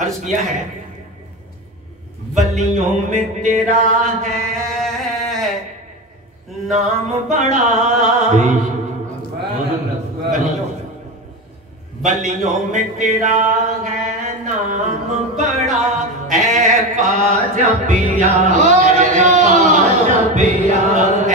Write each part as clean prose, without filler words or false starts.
अर्ज किया है वलियों में तेरा है नाम बड़ा, वलियों में तेरा है नाम बड़ा, ऐ ख्वाजा पिया, ऐ ख्वाजा पिया, ऐ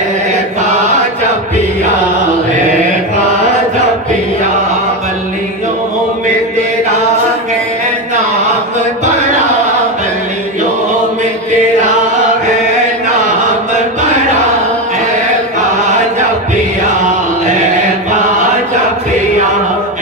ख्वाजा पिया, ऐ ख्वाजा पिया, वलियों में तेरा है नाम बड़ा, वलियों में तेरा है नाम बड़ा, ऐ ख्वाजा पिया, ऐ ख्वाजा पिया, ऐ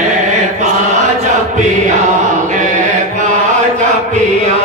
ख्वाजा पिया, ऐ ख्वाजा पिया,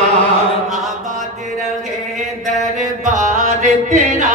आबाद रहे दरबार तेरा,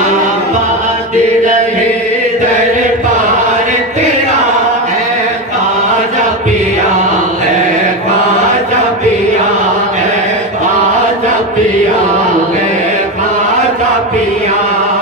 आबाद रहे दरबार तेरा, ऐ ख्वाजा पिया, ऐ ख्वाजा पिया, ऐ ख्वाजा पिया, ऐ ख्वाजा पिया,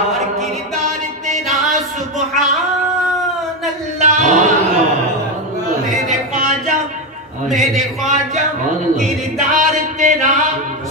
और किरदार तेरा सुभान अल्लाह, मेरे ख्वाजा, मेरे ख्वाजा, किरदार तेरा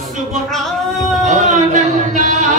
सुभान अल्लाह,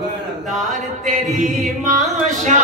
गुलदार तेरी माशा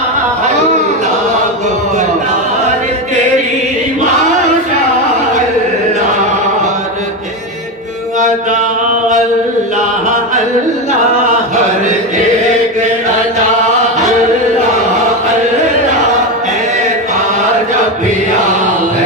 अल्लाह, गुलदार तेरी माशा अल्लाह, एक अदा अल्लाह अल्लाह, हर एक अदा अल्लाह अल्लाह, ऐ ख्वाजा पिया, ऐ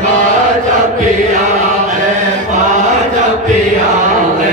ख्वाजा पिया, ऐ ख्वाजा पिया, ऐ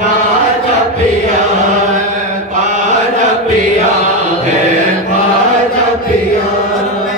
ख्वाजा पिया, ख्वाजा पिया, ऐ ख्वाजा पिया,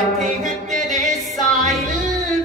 बैठे हैं तेरे साइल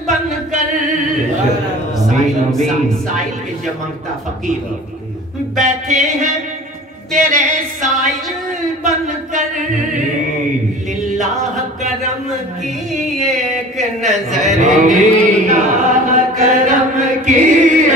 बनकर, साइल के जमाता फकीर, बैठे हैं तेरे साइल बनकर, लिल्लाह करम की एक नजर, लिल्लाह करम की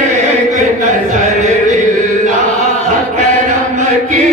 एक नजर, लिल्लाह करम की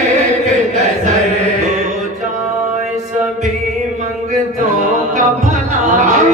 एक नजर, हो जाए सभी मंगतों का भला, हो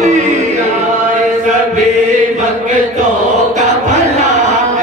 जाए सभी मंगतों का भला, ऐ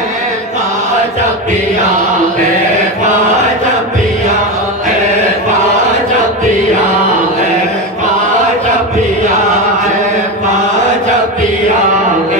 ख्वाजा पिया, ऐ ख्वाजा पिया, ऐ ख्वाजा पिया, ऐ ख्वाजा पिया, ऐ ख्वाजा पिया, ऐ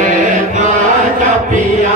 ख्वाजा पिया,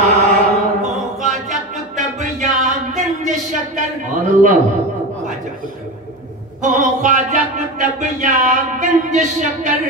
ओ ख्वाजा कुतुब या गंज शक्कर, ख्वाजा कुतुब, हो ख्वाजा कुतुब या गंज शक्कर,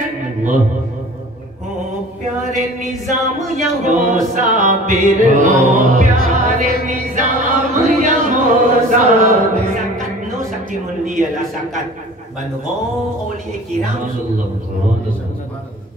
हो प्यारे निजाम या हो साबिर, हो प्यारे निजाम या हो Sabir, sakat no sakimun dia la sakat man ho awliya kiram,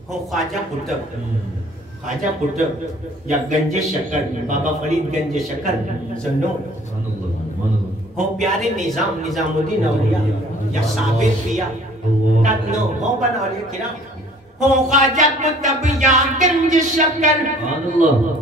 हो ख्वाजा कुतुब, ख्वाजा कुतुब या गंज शक्कर, बाबा फरीद गंज शक्कर सुनो, हो प्यारे निजाम निजामुद्दीन औलिया या साबिर पिया, कतनो हो बन औलिया किराम, हो ख्वाजा कुतुब या गंज शक्कर,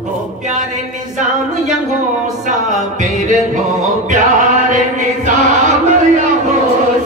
हो प्यारे निजाम या हो साबिर, हो प्यारे निजाम या हो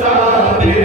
साबिर,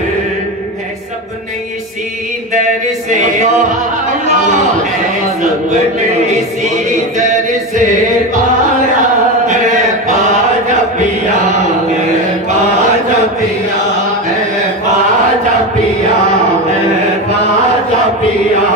है सबने इसी दर से पाया, है सबने इसी दर से पाया, है ख्वाजा पिया, है ख्वाजा पिया, है ख्वाजा पिया, है ख्वाजा पिया,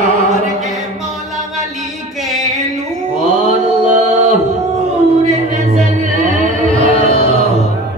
ए मौला अली के नूर नजर,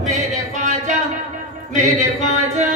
मेरे ख्वाजा, मेरे ख्वाजा,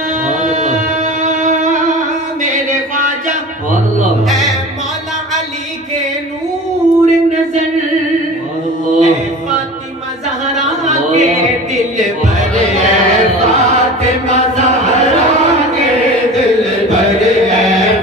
मेरे ख्वाजा, ए मौला अली के नूर नजर, ए फातिमा ज़हरा के दिल भर, ए फातिमा ज़हरा के दिल भर, ए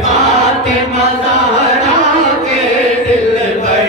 फातिमा ज़हरा के दिल भर,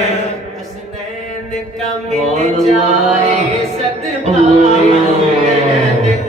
हसनैन का मिल जा जाए सदका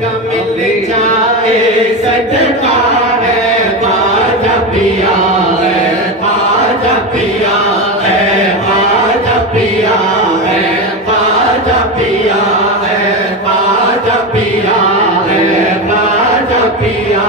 का मिल जाए सदका है ख्वाजा पिया है ख्वाजा पिया है ख्वाजा पिया है ख्वाजा पिया है ख्वाजा पिया है ख्वाजा पिया।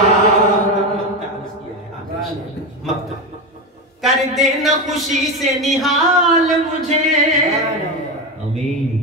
कर देना खुशी से निहाल मुझे,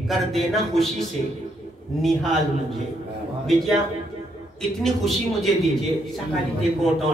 कर देना खुशी से निहाल मुझे। विजया इतनी खुशी मुझे दीजिए, सकाली देखो तो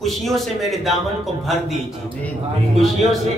खुशियों से मेरे दामन को भर दीजिए, खुशियों से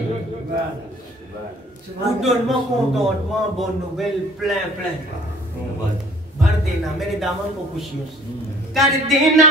भर देना मेरे दामन को खुशियों से। कर देना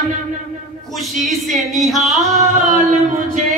खुशी से निहाल मुझे,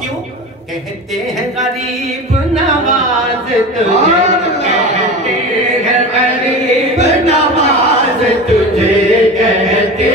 क्यों कहते हैं गरीब नवाज तुझे, कहते हैं गरीब नवाज तुझे, कहते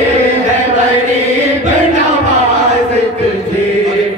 हैं गरीब नवाज तुझे।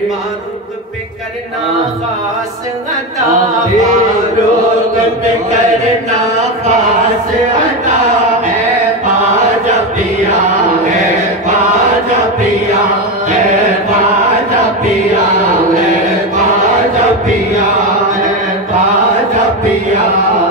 फारूक पे करना खास अता, फारूक पे करना खास अता है ख्वाजा पिया है ख्वाजा पिया है ख्वाजा पिया है ख्वाजा पिया है ख्वाजा पिया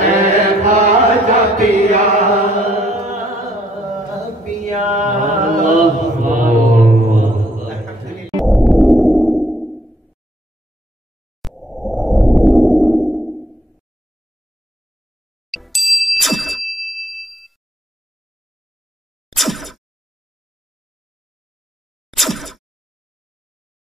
है ख्वाजा पिया पिया।